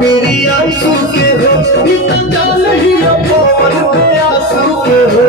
मेरी आंसू के हो इतना जान ही अपन पे आंसू के हो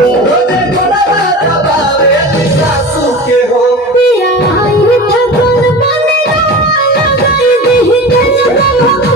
बड़ा दबावे आंसू के हो पिया आई ठगन बने लगाई दी जन्म को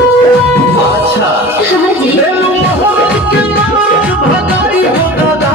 अच्छा हां जी मोहब्बत के मर भगाई हो दादा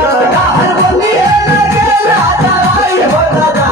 हर बलिए लगे राजा आई हो दादा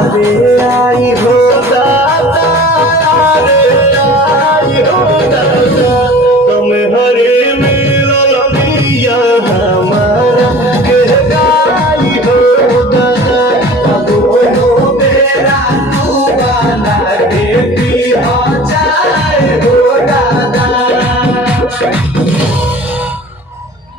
अरे आई हो दादा अरे आई हो दादा तुम हरे मिलल मिया हमारा के गाई हो दादा अब हो बेरा